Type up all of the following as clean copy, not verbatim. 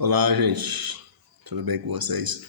Olá, gente. Tudo bem com vocês?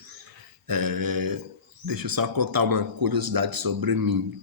Deixa eu só contar uma curiosidade sobre mim.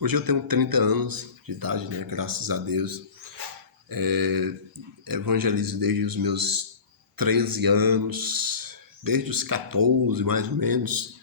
Hoje eu tenho 30 anos de idade, né? Graças a Deus. Evangelizo desde os meus 13 anos, desde os 14 mais ou menos.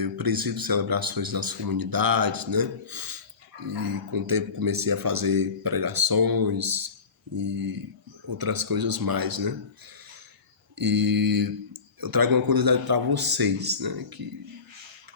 Eu presido celebrações nas comunidades, né? E com o tempo comecei a fazer pregações e outras coisas mais, né? E eu trago uma curiosidade para vocês, né? Que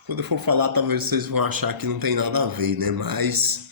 quando eu for falar, talvez vocês vão achar que não tem nada a ver, né? Mas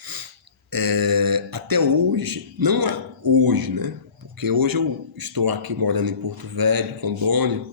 até hoje, não é hoje, né? Porque hoje eu estou aqui morando em Porto Velho, Rondônia,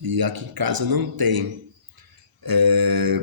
e aqui em casa não tem.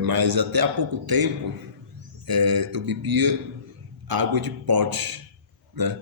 Mas até há pouco tempo eu bebia água de pote, né?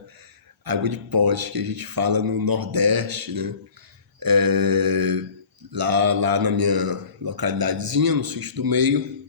Água de pote, que a gente fala no Nordeste, né? Lá na minha localidadezinha, no sítio do meio,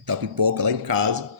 Itapipoca, lá em casa,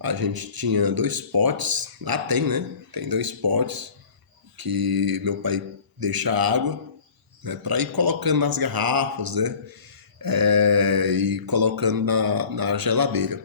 a gente tinha dois potes, lá tem, né? Tem dois potes que meu pai deixa água, né? Para ir colocando nas garrafas, né? E colocando na geladeira.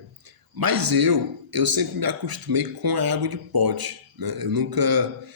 Mas eu sempre me acostumei com a água de pote, né? Eu nunca.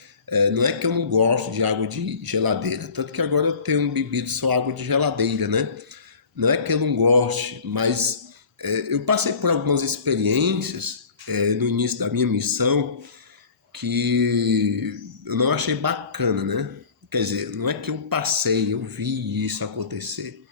Não é que eu não gosto de água de geladeira, tanto que agora eu tenho bebido só água de geladeira, né? Não é que eu não goste, mas eu passei por algumas experiências no início da minha missão que eu não achei bacana, né? Quer dizer, não é que eu passei, eu vi isso acontecer.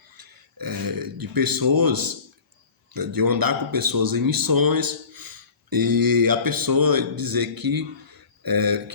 De pessoas, né, de eu andar com pessoas em missões e a pessoa dizer que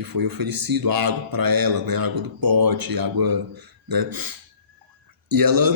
foi oferecido água para ela, né? Água do pote, água, né? E ela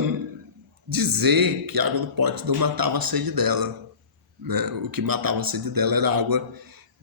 dizer que a água do pote não matava a sede dela, né? O que matava a sede dela era água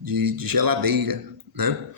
de geladeira, né?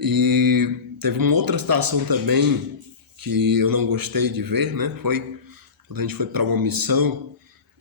E teve uma outra situação também que eu não gostei de ver, né? Foi quando a gente foi para uma missão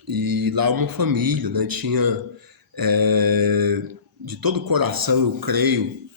e lá uma família, né? Tinha de todo o coração, eu creio,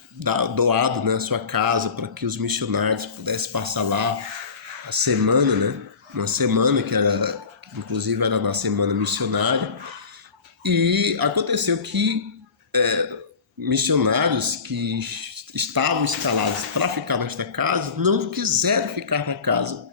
doado, né, a sua casa para que os missionários pudessem passar lá a semana, né? Uma semana que era, inclusive era na semana missionária. E aconteceu que missionários que estavam escalados para ficar nesta casa não quiseram ficar na casa,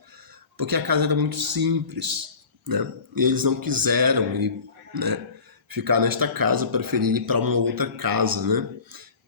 porque a casa era muito simples, né? E eles não quiseram ir, né, ficar nesta casa, preferiram ir para uma outra casa, né?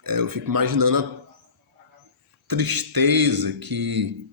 Eu fico imaginando a tristeza que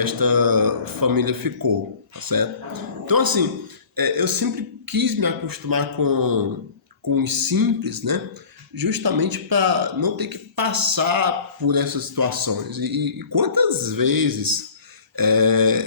esta família ficou, tá certo? Então, assim, eu sempre quis me acostumar com os simples, né? Justamente para não ter que passar por essas situações. E quantas vezes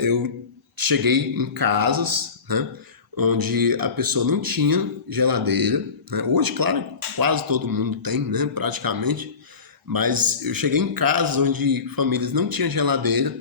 eu cheguei em casas, né? Onde a pessoa não tinha geladeira, né? Hoje, claro, quase todo mundo tem, né? Praticamente. Mas eu cheguei em casas onde famílias não tinham geladeira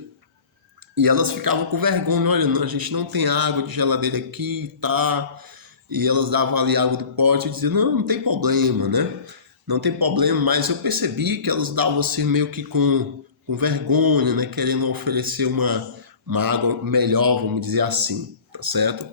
e elas ficavam com vergonha, olha, a gente não tem água de geladeira aqui, tá? E elas davam ali água do pote e diziam, não tem problema, né? Não tem problema, mas eu percebi que elas davam assim meio que com vergonha, né? Querendo oferecer uma água melhor, vamos dizer assim, tá certo?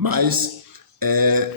Mas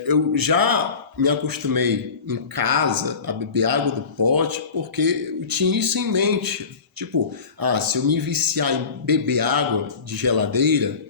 eu já me acostumei em casa a beber água do pote porque eu tinha isso em mente. Tipo, se eu me viciar em beber água de geladeira,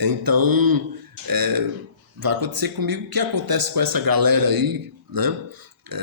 então vai acontecer comigo o que acontece com essa galera aí, né?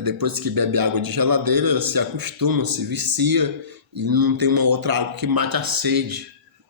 Depois que bebe água de geladeira, se acostuma, se vicia e não tem uma outra água que mate a sede,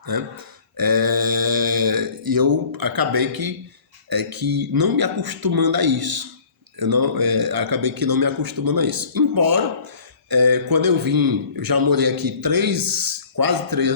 né? E eu acabei que não me acostumando a isso. Eu não acabei que não me acostumando a isso. Embora quando eu já morei aqui quase 3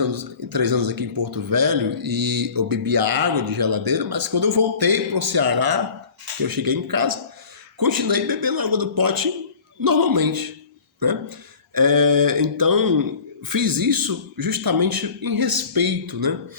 anos aqui em Porto Velho e eu bebia água de geladeira, mas quando eu voltei para o Ceará, que eu cheguei em casa, continuei bebendo água do pote normalmente, né? Então fiz isso justamente em respeito, né?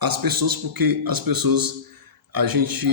As pessoas, porque as pessoas, a gente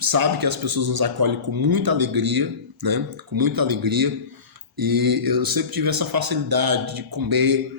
sabe que as pessoas nos acolhem com muita alegria, né? Com muita alegria. E eu sempre tive essa facilidade de comer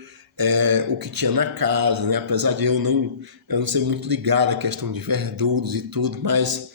o que tinha na casa, né? Apesar de eu não ser muito ligado à questão de verduras e tudo, mas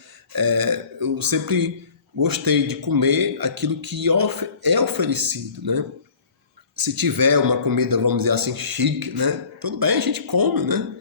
eu sempre gostei de comer aquilo que é oferecido, né? Se tiver uma comida, vamos dizer assim, chique, né? Tudo bem, a gente come, né?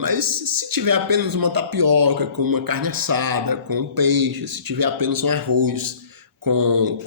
Mas se tiver apenas uma tapioca com uma carne assada, com um peixe, se tiver apenas um arroz com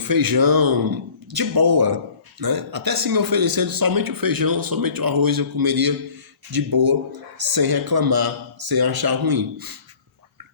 feijão, de boa, né? Até se me oferecer somente o feijão ou somente o arroz, eu comeria de boa, sem reclamar, sem achar ruim,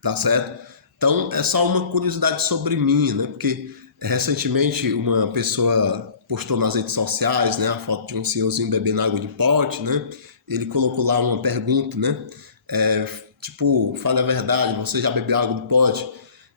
tá certo? Então é só uma curiosidade sobre mim, né? Porque recentemente uma pessoa postou nas redes sociais, né, a foto de um senhorzinho bebendo água de pote, né? Ele colocou lá uma pergunta, né? É, tipo, fale a verdade, você já bebeu água de pote?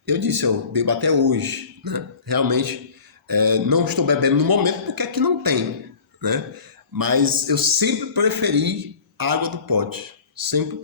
Eu disse, eu bebo até hoje, né? Realmente não estou bebendo no momento porque aqui não tem, né? Mas eu sempre preferi água do pote, sempre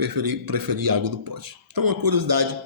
preferi água do pote. Então, uma curiosidade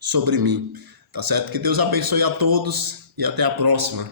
sobre mim, tá certo? Que Deus abençoe a todos e até a próxima.